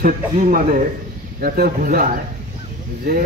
Safety মানে ইয়াতে বুজায় যে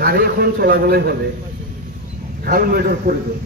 গাড়ী এখন চলাবলৈ হ'লে হেলমেটৰ প্ৰয়োজন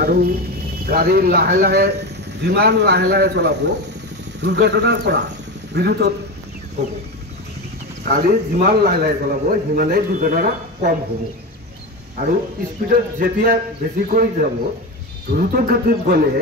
আৰু গাড়ী লাহে লাহে যিমান লাহে লাহে চলাব দুৰ্ঘটনাৰ পৰা বিৰত হ'ব। গাড়ী যিমান লাহে লাহে চলাব সিমানেই দুৰ্ঘটনা কম হ'ব। আৰু স্পীডত যেতিয়া বেছি কৰি যাব দ্ৰুত গতিত গ'লে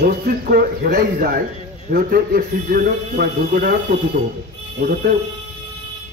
মস্তিষ্ক হেৰাই যায়, সিহঁতে এক্সিডেণ্টত বা দুৰ্ঘটনাত পতিত হ'ব। মুঠতে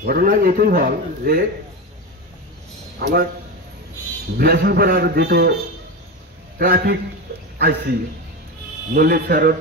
ঘটনা এইটোই হ'ল যে আমাৰ বিয়াশীপাৰাৰ যিটো ট্ৰাফিক আইচি মল্লিক ছাৰত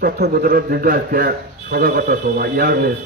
তথ্যবজাৰত যিটো এতিয়া সজাগতা সভা এয়াৰনেছ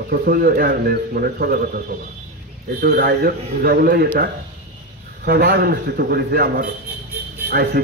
অথচ এয়াৰনেছ মানে সজাগতা সভা, এইটো ৰাইজক বুজাবলৈ এটা সভা অনুষ্ঠিত কৰিছে আমাৰ আইচি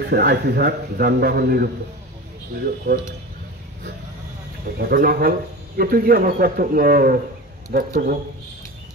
ছাৰ যান বাহন নিৰূপক। ঘটনা হ'ল এইটো কি আমাৰ বক্তব্য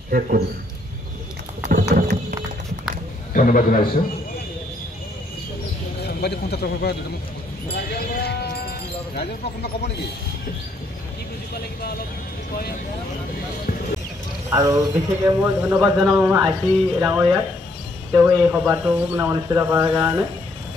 শেষ কৰিছে। ধন্যবাদ জনাইছোঁ। আৰু বিশেষকৈ মই ধন্যবাদ জনাওঁ আমাৰ আইচি ডাঙৰীয়াক, তেওঁ এই সভাটো মানে অনুষ্ঠিত কৰাৰ কাৰণে।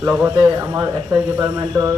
লগতে আমাৰ এক্সাইজ ডিপাৰ্টমেণ্টৰ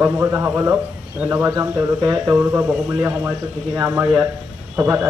কৰ্মকৰ্তাসকলক ধন্যবাদ জনাম, তেওঁলোকৰ বহুমূলীয়া সময়টো দি কিনে আমাৰ ইয়াত সভাত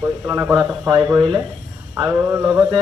পৰিচালনা কৰাত সহায় কৰিলে। আৰু লগতে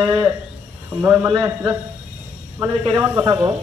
মই মানে জাষ্ট মানে কেইটামান কথা কওঁ।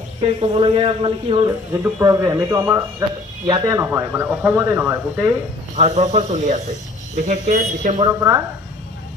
ক'বলগীয়া মানে কি হ'ল, যিটো প্ৰগ্ৰেম এইটো আমাৰ জাষ্ট ইয়াতে নহয়, মানে অসমতে নহয়, গোটেই ভাৰতবৰ্ষত চলি আছে। বিশেষকৈ ডিচেম্বৰৰ পৰা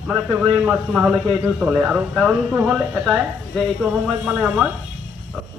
মানে ফেব্ৰুৱাৰী মাহলৈকে এইটো চলে। আৰু কাৰণটো হ'ল এটাই যে এইটো সময়ত মানে আমাৰ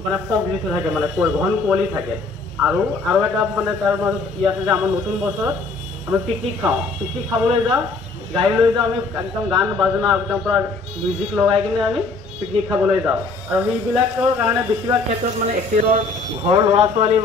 মানে ফগ যিটো থাকে মানে ঘন কুঁৱলী থাকে। আৰু এটা মানে তাৰ মাজত ই আছে যে আমাৰ নতুন বছৰত আমি পিকনিক খাওঁ, পিকনিক খাবলৈ যাওঁ, গাড়ী লৈ যাওঁ, আমি একদম গান বাজনা একদম পূৰা মিউজিক লগাই কিনে আমি পিকনিক খাবলৈ যাওঁ। আৰু সেইবিলাকৰ কাৰণে বেছিভাগ ক্ষেত্ৰত মানে এক্সিডেণ্টৰ ঘৰৰ ল'ৰা ছোৱালী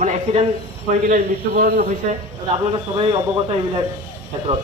মানে এক্সিডেণ্ট হৈ কিনে মৃত্যুবৰণ হৈছে। আপোনালোকে চবেই অৱগত এইবিলাক ক্ষেত্ৰত।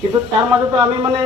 কিন্তু তাৰ মাজতো আমি মানে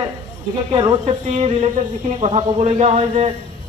বিশেষকৈ ৰোড ছেফটি ৰিলেটেড যিখিনি কথা ক'বলগীয়া হয় যে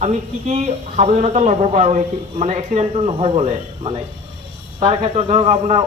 আমি কি সাৱধানতা ল'ব পাৰোঁ মানে এক্সিডেণ্টটো নহ'বলৈ। মানে তাৰ ক্ষেত্ৰত ধৰক আপোনাৰ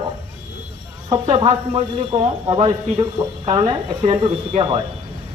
সবচে ফাৰ্ষ্ট মই যদি কওঁ অভাৰ স্পীডৰ কাৰণে এক্সিডেণ্টটো বেছিকৈ হয়।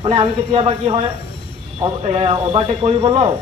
মানে আমি কেতিয়াবা কি হয় অভাৰটেক কৰিব লওঁ,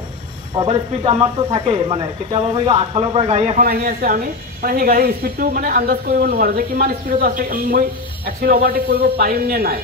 অভাৰ স্পীড আমাৰতো থাকেই, মানে কেতিয়াবা মই আগফালৰ পৰা গাড়ী এখন আহি আছে, আমি মানে সেই গাড়ীৰ স্পীডটো মানে আন্দাজ কৰিব নোৱাৰোঁ যে কিমান স্পীডত আছে, মই একচুৱেলি অভাৰটেক কৰিব পাৰিম নে নাই।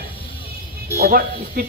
অভাৰ স্পীড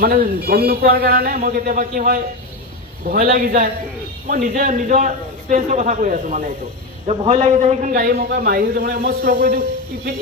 মানে গম নোপোৱাৰ কাৰণে মই কেতিয়াবা কি হয় ভয় লাগি যায়। মই নিজৰ এক্সপিৰিয়েঞ্চৰ কথা কৈ আছোঁ। মানে এইটো যে ভয় লাগি যায়, সেইখন গাড়ী মই মাৰি দিওঁ, মানে মই শ্ল' কৰি দিওঁ।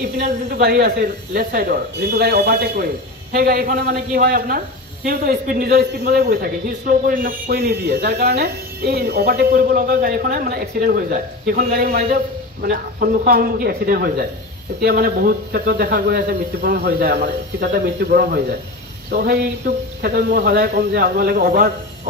ইপিনে যোনটো গাড়ী আছে লেফ্ট ছাইডৰ যোনটো গাড়ী অভাৰটেক কৰিম, সেই গাড়ীখনে মানে কি হয় আপোনাৰ সিওতো নিজৰ স্পীড মতে গৈ থাকে, সি শ্ল' কৰি নিদিয়ে, যাৰ কাৰণে এই অভাৰটেক কৰিব লগা গাড়ীখনে মানে এক্সিডেণ্ট হৈ যায়। সেইখন গাড়ী মাৰিলে মানে সন্মুখী এক্সিডেণ্ট হৈ যায়। এতিয়া মানে বহুত ক্ষেত্ৰত দেখা গৈ আছে মৃত্যুবৰণ হৈ যায়, আমাৰ চিটাতে মৃত্যুবৰণ হৈ যায়। তো সেইটো ক্ষেত্ৰত মই সদায় ক'ম যে আপোনালোকে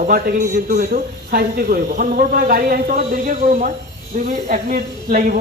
অভাৰটেকিং যোনটো সেইটো চাই চিতি কৰিব। সন্মুখৰ পৰা গাড়ী আহিছে অলপ দেৰিকৈ কৰোঁ, মই 2 মিনিট 1 মিনিট লাগিব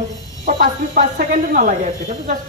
বা 5 ছেকেণ্ডো নালাগে। সেইটো জাষ্ট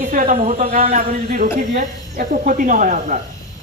কিছু এটা মুহূৰ্তৰ কাৰণে আপুনি যদি ৰখি দিয়ে একো ক্ষতি নহয় আপোনাৰ।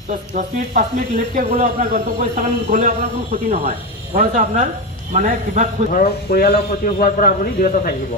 10 মিনিট 5 মিনিট লেটকৈ গ'লেও আপোনাৰ গন্তব্যস্থানত গ'লেও আপোনাৰ কোনো ক্ষতি নহয়, বৰঞ্চ আপোনাৰ মানে কিবা ঘৰৰ পৰিয়ালৰ ক্ষতি হোৱাৰ পৰা আপুনি বিৰত থাকিব।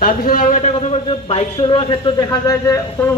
তাৰপিছত আৰু এটা কথা কৈছোঁ, বাইক চলোৱাৰ ক্ষেত্ৰত দেখা যায় যে সৰু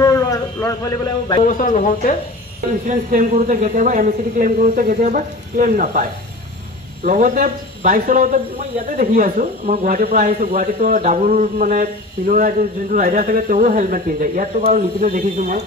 ল'ৰা ছোৱালীবিলাকে 22 বছৰ নহওঁতে ইঞ্চুৰেঞ্চ ক্লেইম কৰোঁতে কেতিয়াবা MSCT ক্লেইম কৰোঁতে কেতিয়াবা ক্লেইম নাপায়। লগতে বাইক চলাওঁতে মই ইয়াতে দেখি আছোঁ, মই গুৱাহাটীৰ পৰা আহিছোঁ, গুৱাহাটীতো ডাবুল মানে পিলৰ যোনটো ৰাইডাৰ থাকে তেওঁ হেলমেট পিন্ধে, ইয়াততো বাৰু নিপিন্ধে দেখিছোঁ মই।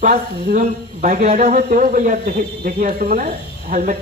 প্লাছ যিজন বাইক ৰাইডাৰ হয় তেওঁ ইয়াত দেখি আছোঁ মানে হেলমেট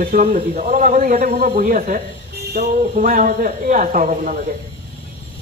মেক্সিমাম নিপিন্ধে। অলপ আগতে ইয়াতে কোনোবা বহি আছে, তেওঁ সোমাই আহোঁতে এয়া চাওক আপোনালোকে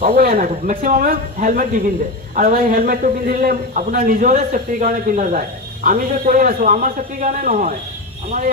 পাবই নাই, মেক্সিমামে হেলমেট নিপিন্ধে। আৰু এই হেলমেটটো পিন্ধিলে আপোনাৰ নিজৰে ছেফটিৰ কাৰণে পিন্ধা যায়। আমি যে কৈ আছোঁ আমাৰ ছেফটিৰ কাৰণে নহয়,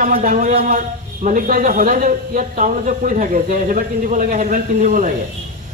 আমাৰ ডাঙৰীয়া আমাৰ মালিক ভাই যে সদায় যে ইয়াত টাউনত যে কৈ থাকে যে হেলমেট পিন্ধিব লাগে, হেলমেট পিন্ধিব লাগে।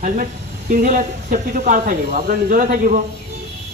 হেলমেট পিন্ধিলে ছেফটিটো কাৰ থাকিব? আপোনাৰ নিজৰে থাকিব,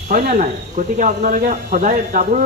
হয়নে নাই? গতিকে আপোনালোকে সদায় ডাবুল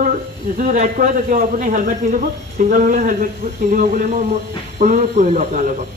যদি ৰাইড কৰে তেতিয়াও আপুনি হেলমেট পিন্ধিব, ছিংগল হ'লে হেলমেট পিন্ধিব বুলি মই অনুৰোধ কৰিলোঁ আপোনালোকক।